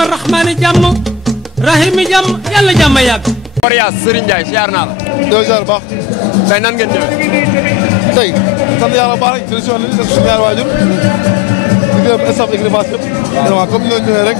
allahumma rahmaani jàmm rahimi jàmm yàlla jàmm yàgg. Orias Serigne Ndiaye siyaar naa la. doo ziar baax. tey nan ngeen ñëwee. tey sant yàlla baax rek solution li def suñu ñaari waajur di gërëm staff écrivage yëpp vraiment comme ñoo ñëwee rek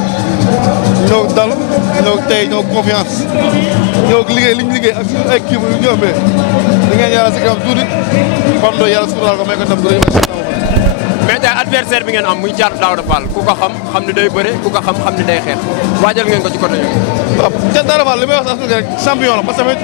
ñëw dal ñëw tey ñëw confiance ñëw liggéey li ñu liggéey ak suñu ay kii yu ñu ëmbee da ngeen yàlla si kanam tuuti Pape Ndoye yàlla suturaal ko may ko ndam du rëy mais tey adversaire bi ngeen am muy Thiatou Daouda Fall ku ko xam ne day bëre ku ko xam ne day xeex waajal ngeen ko ci côté yooyu. waaw Thiatou Daouda Fall li may wax si askan rek champion la parce que tamit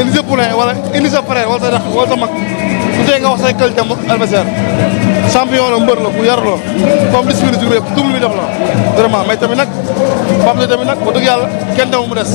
indi sa poulain wala indi sa frère wala sa rax wala sa mag su tee nga wax say qualité adversaire champion la mbër la bu yar la comme discipline si biir double bi def la vraiment mais tamit nag Pape Ndoye tamit nag wax dëgg yàlla kenn demul mu des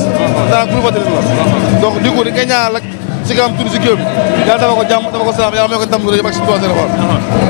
daanaka groupe la donc du coup di nga ñaanal rek si kanam tuuti si kii bi yàlla dafa ko jàmm dafa ko salaam yàlla may ko ndam lu rëy ak si troisième fois.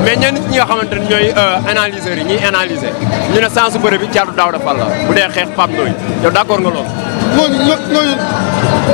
mais ñenn ñi nga xamante ne ñooy analyseurs yi ñuy analyser ñu ne sens su bëre bi Thiatou Daouda Fall la bu dee xeex Pape Ndoye yow d' accord nga lool. ñooñu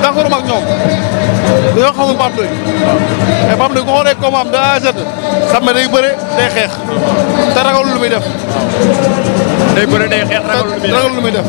d' accord ak ñoom dañoo xamul Pape Ndoye mais Pape Ndoye ku xoolee combat am de A à Z xam ne day bëre day xeex te ragalul lu muy def. day bëre day xeex ragalul lu muy def.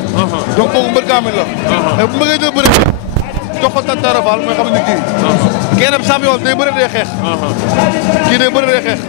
donc kooku mbër kaamil la. mais bu bëggee jël bëre jox ko Thiatou Daouda Fall mooy xam ne kii. kii dem champion day bëre day xeex. kii day bëre day xeex.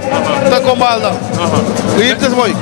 te combat la. li des mooy.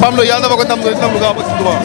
Pape Ndoye yàlla dafa ko ndam lu gaaw ak si droit.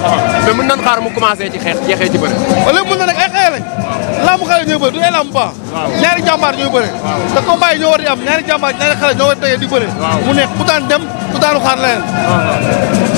mais mën nañ xaar mu commencé ci xeex jeexee ci bëre. léegi mën na nag ay xeex lañ. laamu xale ñooy bëre du ay laamu baax. ñaari jàmbaar ñooy bëre. te combat yi ñoo war di am ñaari jàmbaar ñaari xale ñoo war di tege di bëre. mu nekk ku daan dem ku daanu xaar leneen.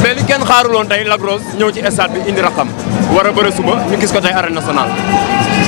mais li kenn xaaruloon tey Lac Rose ñëw ci stade bi indi raxam war a bëre suba ñu gis ko tey arène nationale.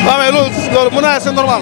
waaw mais loolu mën naa c'est normal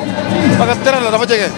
parce que terrain la dafa jege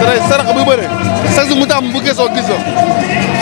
te tey sarax bu bëre chaque jour mu taam bu gëstoo gis la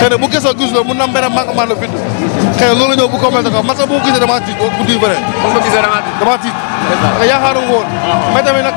xëy na bu gëstoo gis la mun na am benn manquement de vide xëy na loolu ñëw bu ko mel ne ko parce que bu gisee damaa tiit bu di bëre. bu ko gisee damaa tiit. parce que yaakaaru nga woon. mais tamit nag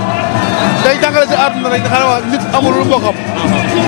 day jàngale si àdduna rek xam ne waa nit amul lu bokkam.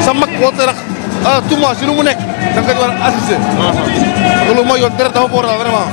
sa mag boo sarax à tout moment si lu mu nekk da nga ko war a assister. loolu mooy yoon deret dafa fort vraiment.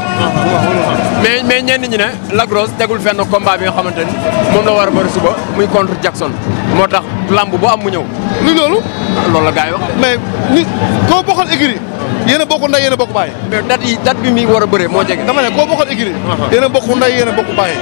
mais ñenn ñi ne Lac Rose tegul fenn combat bi nga xamante ni moom la war a bëri suba muy contre Jackson moo tax lamb bu am mu ñëw. lu loolu. loolu la gars yi wax. mais nit koo bokkal écurie yéen a bokk ndey yéen a bokk baay. mais date bi mi war a bëree moo jege. dama ne koo bokkal écurie yéen a bokk ndey yéen a bokk baay.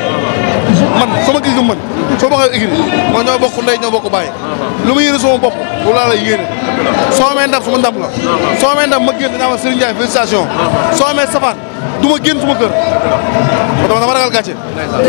man sama gis man soo bokkal écurie man ñoo bokk ndey ñoo bokk baay. lu ma yéene sama bopp loolu laa lay yéene. soo amee ndam suma ndam la. soo amee ndam ma génn dañaa ma Serigne Ndiaye félicitation. soo amee safaan du ma génn suma kër. dama ragal gàcce.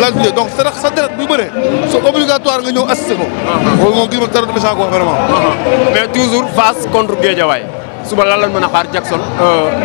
laa dundee donc sa deret bu bëree c'est obligatoire nga ñëw assister ko. loolu moom gis ma dara du méchant quoi vraiment. mais toujours face contre Guédiawaye suba lan lañ mën a xaar Jackson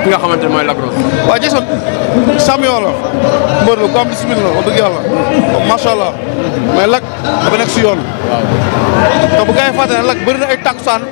ki nga xamante ne mooy Lac Rose. waaw Jackson champion la mbër la ku am discipline la wax dëgg yàlla macha allah mais Lac dafa nekk si yoon. te bu gars yi fàtte ne Lac bëri na ay takkusaan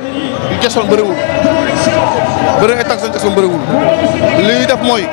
yu Jackson bëriwul bëri na ay takkusaan Jackson bëriwul li ñuy def mooy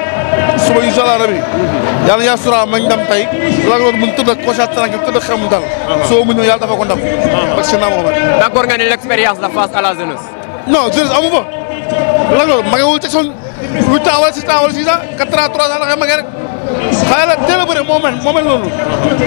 suba incha allah rabi yàlla yaa sura mañ ndam tey Lac Rose mun tëdd ak conscience tranquille tëdd ak xel mu dal soo mu ñëw yàlla dafa ko ndam parce que naa Mohamed. d'accord nga ni l'expérience la face à la jeunesse. non jeunesse amu fa Lac Rose magewul Jackson 8 ans wala 6 ans wala 6 ans 4 ans 3 ans la koy magee rek xëy na teel a bëre moo mel noonu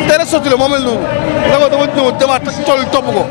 teel a sotti la moo mel noonu Lac Rose dafa ñëw demaat tool yi topp ko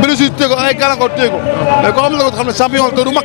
blessure téye ko ay gàllankoor téye ko mais koo xam ne Lac Rose xam ne champion te du mag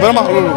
vraiment loolu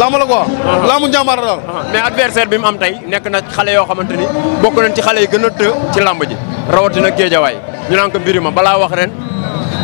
laamu la quoi laamu njàmbaar la daal. mais adversaire bi mu am tey nekk na xale yoo xamante ni bokk nañ ci xale yi gën a të ci làmb ji rawatina Géejawaay ñu naan ko Birima balaa wax ren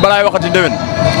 balaay waxati déwén.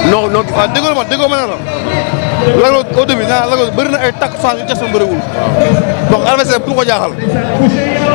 non non waaw déggoo ma ne la Lac Rose au début Lac Rose bëri na ay takkusaan yu Jackson bëriwul donc adversaire bu ko jaaxal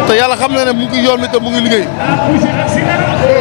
te yàlla xam na ne mu ngi yoon bi te mu ngi liggéey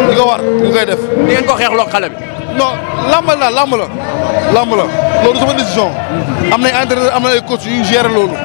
li ko war mu koy def. di ngeen ko xeexloo xale bi. non lamb la loolu sama décision am na ay entraîneur am na ay coach yu gérer loolu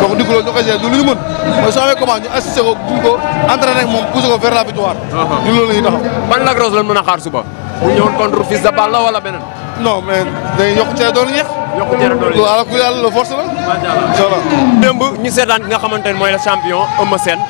donc di ko loolu ñu koy gérer lu ñu mën mooy soo amee comment ñu assister ko duñ ko entraîner ak moom pousser ko vers la victoire. di loolu la ñuy taxaw. ban Lac Rose lan mën a xaar suba bu ñëwoon contre Fils de Balla wala beneen. non mais day yokk cere doon ñeex. yokk cere doon ñeex loolu ala kulli yàlla la force la. macha allah. démb ñu seetaan ki nga xamante ne mooy le champion Eumeu Sène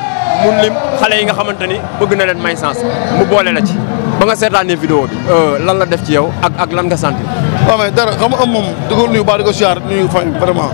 mun lim xale yi nga xamante ni bëgg na leen may chance mu boole la ci ba nga seetaanee vidéo bi lan la def ci yow ak lan nga sentir. waaw mais dara xam nga am moom di ko nuyu baax di ko siyaar nuyu fan vraiment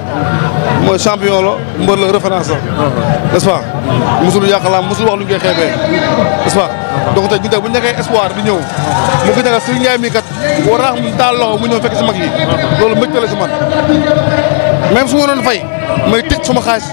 mooy champion la mbër la référence la. n'est-ce pas mosul yàq la mosul wax lu ñu koy xeebee n'est-ce pas donc tey ñu tey bu ñu nekkee espoir di ñëw mu gis ne Serigne Ndiaye mii kat war naa xam daal loxo mu ñëw fekk si mag yi loolu mbégte la si man même su ma doon fay may tëj sama xaalis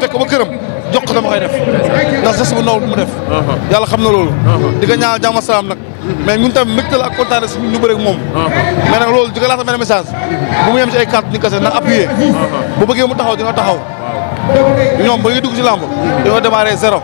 fekk ko ba këram jox ko dama koy def ndax geste bu ndaw mu def yàlla xam na loolu di ko ñaanal jàmm salaam nag mais ñun tamit mbégte la ak kontaan si ñu bëre ak moom mais nag loolu di ko laata benn message bu mu yem si ay carte ni kase na appuyé bu bëggee mu taxaw dina taxaw ñoom ba ñuy dugg ci làmb dañoo démarré zéro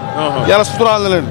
yàlla suturaal na leen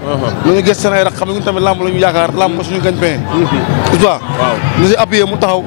lu ñu gës seen ay rak xam ne ñun tamit làmb la ñu yaakaar làmb mo suñu gañ pain toi ñu si appuyé mu taxaw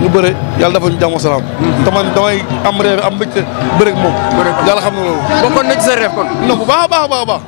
ñu bëre yàlla dafa ñu jàmm salaam te man damay am rêve am mbégte bëre ak moom yàlla xam na loolu bokkoon na ci sa rêve kon non bu baax a baax a baax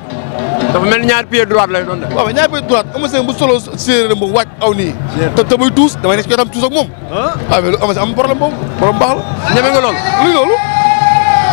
dafa mel ni ñaari pied droite lay doon de waaw mais ñaari pied droite ama seen bu solo séeréer boobu wàcc aw nii te muy tuus damay nekk ci wetam tuus ak moom waaw mais lu ama seen am problème boobu borom baax la ñeme nga loolu luy loolu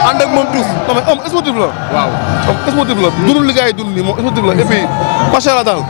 ànd ak moom tuus non mais am sportif la waaw am sportif la dundul li gars yi dund nii moom sportif la et puis macha allah daal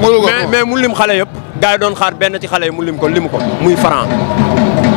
mooy loolu mais mu lim xale yëpp gars yi doon xaar benn ci xale yi mu lim ko muy Franc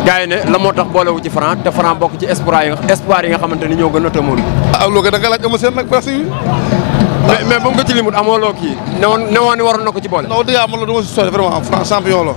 gars yi ne la moo tax boolewu ci Franc te Franc bokk ci espoir yi nga xamante ni ñoo gën a tëmoon loolu da nga laaj ama seen nag merci mais ba mu ko ci limut amoo loo kii newoon ni waroon na ko ci boole non dëgg yàlla man la du ma si sori vraiment Franc champion la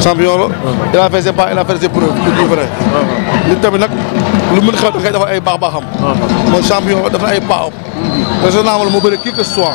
champion la il a fait ses pas il a fait ses preuves lu vrai nit tamit nag lu mën xew da ngay defal ay baax-baaxam mooy champion la dafa ay paam raisonnable moo bëri qui que ce soit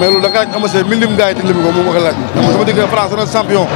mais loolu da nga laaj ama seen mi lim gars yi te lim ko moom ma ko laaj sama digg France c'est un champion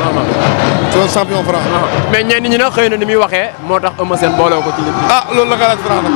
c'est un champion France mais ñenn ñi nag xëy na ni muy waxee moo tax Eumeu Sène boolewu ko ci lim loolu la nga laaj France nag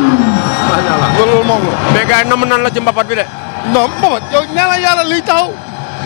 loolu moom la mais gars yi nam nan la ci mbapat bi de non mbapat yow ñaanal yàlla liy taxaw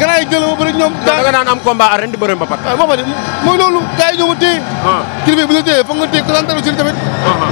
gannaaw yi jël ma bëri ñoom da nga daan am combat arène di bëre mbapat mbapat mooy loolu gars yi ñoo ma téye kilifa bu la téye foog nga téye ko santaru si tamit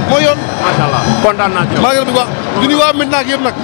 mooy yoon macha allah kontaan naa ci yow maa ngi leen di wax du ñu waa Medina ak yëpp nag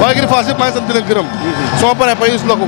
waaye gi di Fass yëpp maa ngi sant di leen gërëm sama parrain Payus la ko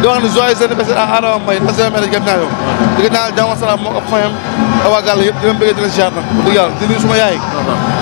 di wax ne joyeux anniversaire à Adama Mbaye ancien maire gëm naa yow di ko ñaanal jàmm salaam moo ak fayam ak waa gàll yëpp di leen bëggee di leen ziar nag dëgg yàlla di nuyu suma yaay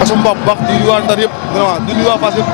ak sama papa bu baax di nuyu waa Ndar yëpp vraiment di nuyu waa Fass yëpp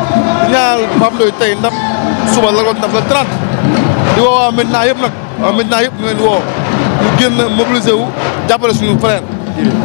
di ñaanal Pape Ndoye tey ndam suba la ko ndam la 30 di woo waa Medina yëpp nag waa Medina yëpp ñu leen di woo ñu génn mobiliser wu jàppale suñu frère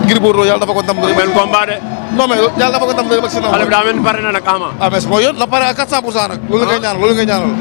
Gris Bordeaux yàlla dafa ko ndam benn combat de non mais yàlla dafa ko ndam rek si xale bi daa mel ni pare na nag Ama mais mooy yoon na pare à 400% nag loolu ngay ñaanal loolu ngay ñaanal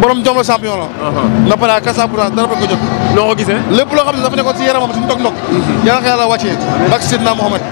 borom jom la champion la na pare à 400% dara ba ko jot noo ko gisee lépp loo xam ne dafa nekkoon si yaramam suñu ndog-ndog yàlla ko yàlla wàccee ak Sidna Mohamed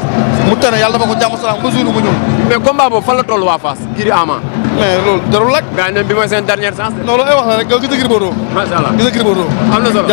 mu tane yàlla dafa ko jàmm salaam ba jour mu ñëw mais combat boobu fan la toll waa Fass Gris Ama mais loolu jarul laaj gars yi bi mooy seen dernière chance non loolu ay wax la rek yow gis nga Gris Bordeaux macha allah gis nga Gris Bordeaux am na solo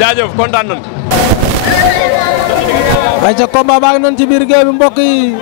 jaajëf kontaan nañ ay ca combat baa ngi noonu ci biir géew bi mbokk yi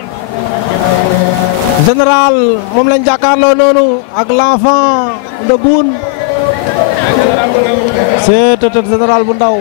général moom lañ jàkkaarloo noonu ak l'enfant de Boune c'est général bu ndaw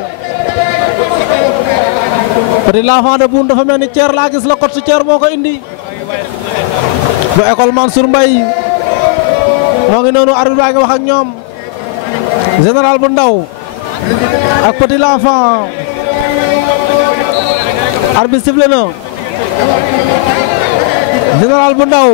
petit l'enfant de Boune dafa mel ni Thier laa gis la kot su Thier moo ko indi bu école Mansour Mbaye moo ngi noonu arbitre baa ngi wax ak ñoom général bu ndaw ak petit l'enfant arbitre sifflé na général bu ndaw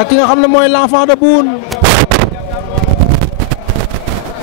ak ki nga xam ne mooy l'enfant de Boune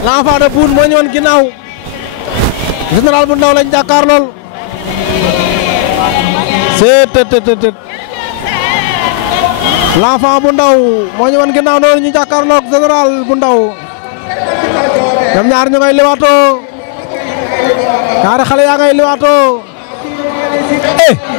l'enfant de Boune moo ñëwoon ginnaaw général bu ndaw lañ jàkkaar lool c'est l'enfant bu ndaw moo ñëwoon ginnaaw noonu ñu jàkkaar lool général bu ndaw ñoom ñaar ñu ngay liwaatoo ñaari xale yaa ngay liwaatoo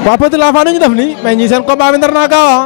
waa petit l'enfant ñu def nii mais ñii seen combat bi nar naa gaaw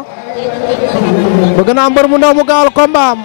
bëgg naa mbër mu ndaw mu gaawal combat am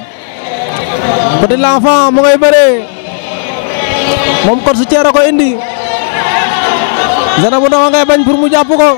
petit l'enfant mu ngay bëree moom kot su Thier a ko indi Zana bu ndaw ngay bañ pour mu jàpp ko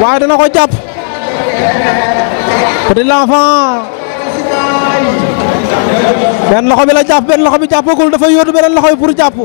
waaye dana ko jàpp petit l'enfant benn loxo bi la jàpp benn loxo bi jàppagul dafa yóotu beneen loxo bi pour jàpp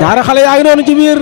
ñaari xale yaa ngi noonu ci biir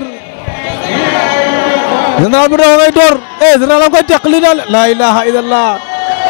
général bu ndaw ngay door général nga koy teq li daal la ilaha illallah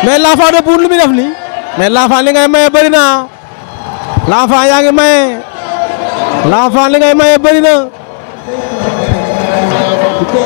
mais l'enfant de Boune lu muy def nii mais l'enfant li ngay maye bëri na l'enfant yaa ngi maye l'enfant li ngay maye bëri na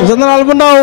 général bu ndaw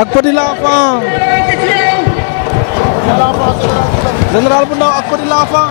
ak petit l'enfant général bu ndaw ak petit l'enfant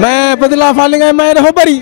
mais petit l'enfant li ngay maye dafa bëri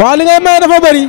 waaw li ngay maye dafa bëri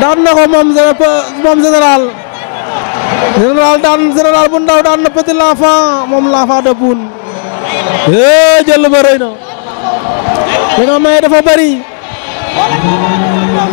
daan na ko moom général général bu ndaw daan na Petit l'enfant moom l'enfant de Boune jël ba rëy na li nga may dafa bari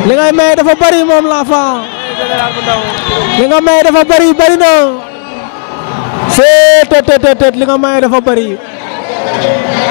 li ngay may dafa bari moom l'enfant li nga may dafa bari na seet li nga may dafa bari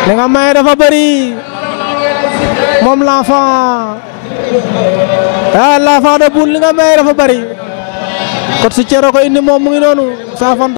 li nga may dafa bari moom l'enfant l'enfant de Boune li nga may dafa bari kot si Thiero ko indi moom mu ngi noonu saafan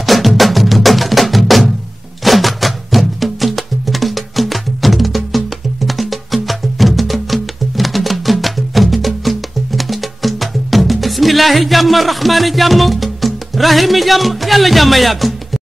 bismillahi jàmm rahmaani jàmm rahimi jàmm yàlla jàmm yàgg